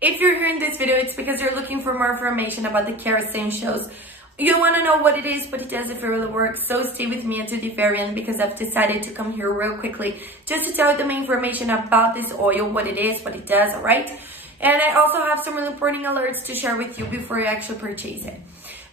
If you're here in this video, it's because you're looking for more information about the Kerassentials. You want to know what it is, what it does, if it really works. So stay with me until the very end because I've decided to come here real quickly just to tell you the main information about this oil, what it is, what it does, alright? And I also have some really important alerts to share with you before you actually purchase it.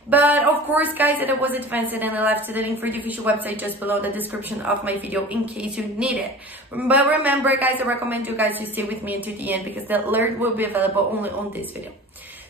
But of course, guys, it was advanced and I left the link for the official website just below the description of my video in case you need it. But remember, guys, I recommend you guys to stay with me until the end because the alert will be available only on this video.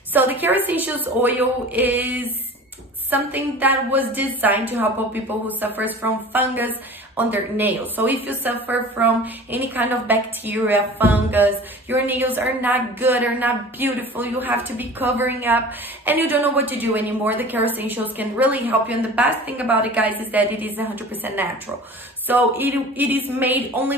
So the Kerassentials oil is something that was designed to help people who suffers from fungus on their nails. So if you suffer from any kind of bacteria, fungus, your nails are not good or not beautiful, you have to be covering up and you don't know what to do anymore, the Kerassentials can really help you. And the best thing about it, guys, is that it is 100% natural. So it is made only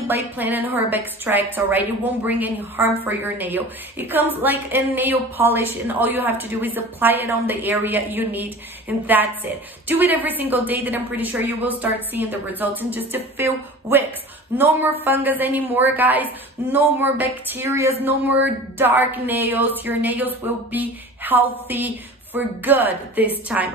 by plant and herb extracts, alright? It won't bring any harm for your nail. It comes like a nail polish and all you have to do is apply it on the area you need and that's it. Do it every single day, then I'm pretty sure you will start seeing the results in just a few weeks. No more fungus anymore, guys. No more bacteria, no more dark nails. Your nails will be healthy for good this time,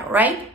alright?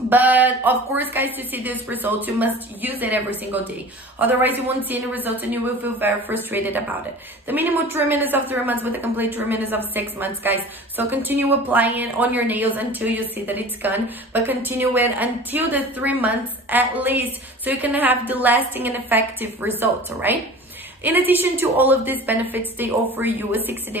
But of course, guys, to see these results, you must use it every single day. Otherwise, you won't see any results and you will feel very frustrated about it. The minimum treatment is of 3 months, but the complete treatment is of 6 months, guys. So continue applying it on your nails until you see that it's gone. But continue it until the 3 months at least, so you can have the lasting and effective results, alright? In addition to all of these benefits, they offer you a 60-day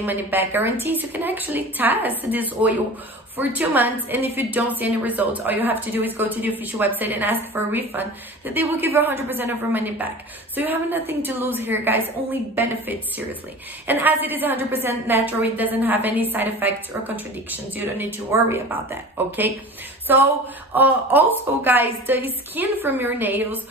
money-back guarantee. So you can actually test this oil for 2 months, and if you don't see any results, all you have to do is go to the official website and ask for a refund, that they will give you 100% of your money back. So you have nothing to lose here, guys, only benefits, seriously. And as it is 100% natural, it doesn't have any side effects or contradictions. You don't need to worry about that, okay? So also, guys, the skin from your nails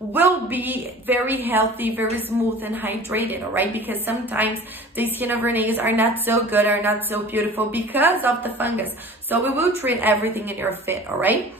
will be very healthy, very smooth and hydrated, all right? Because sometimes the skin of your nails are not so good, are not so beautiful because of the fungus. So we will treat everything in your fit, all right?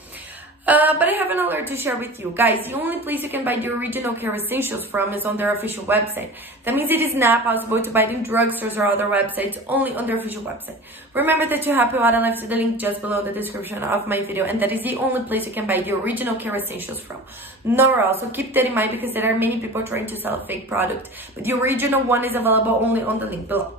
But I have an alert to share with you. Guys, the only place you can buy the original Kerassentials from is on their official website. That means it is not possible to buy it in drugstores or other websites, only on their official website. Remember that to help you out, I left the link just below the description of my video, and that is the only place you can buy the original Kerassentials from. Nowhere else. So keep that in mind because there are many people trying to sell a fake product, but the original one is available only on the link below.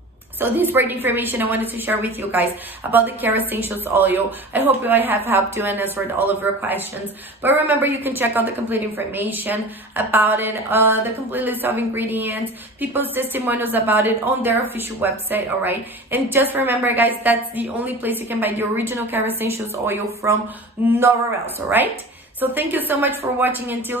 So this great information I wanted to share with you guys about the Kerassentials oil. I hope I have helped you and answered all of your questions. But remember, you can check out the complete information about it, the complete list of ingredients, people's testimonials about it on their official website, alright? And just remember, guys, that's the only place you can buy the original Kerassentials oil from, nowhere else, alright? So thank you so much for watching until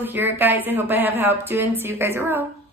here, guys. I hope I have helped you and see you guys around.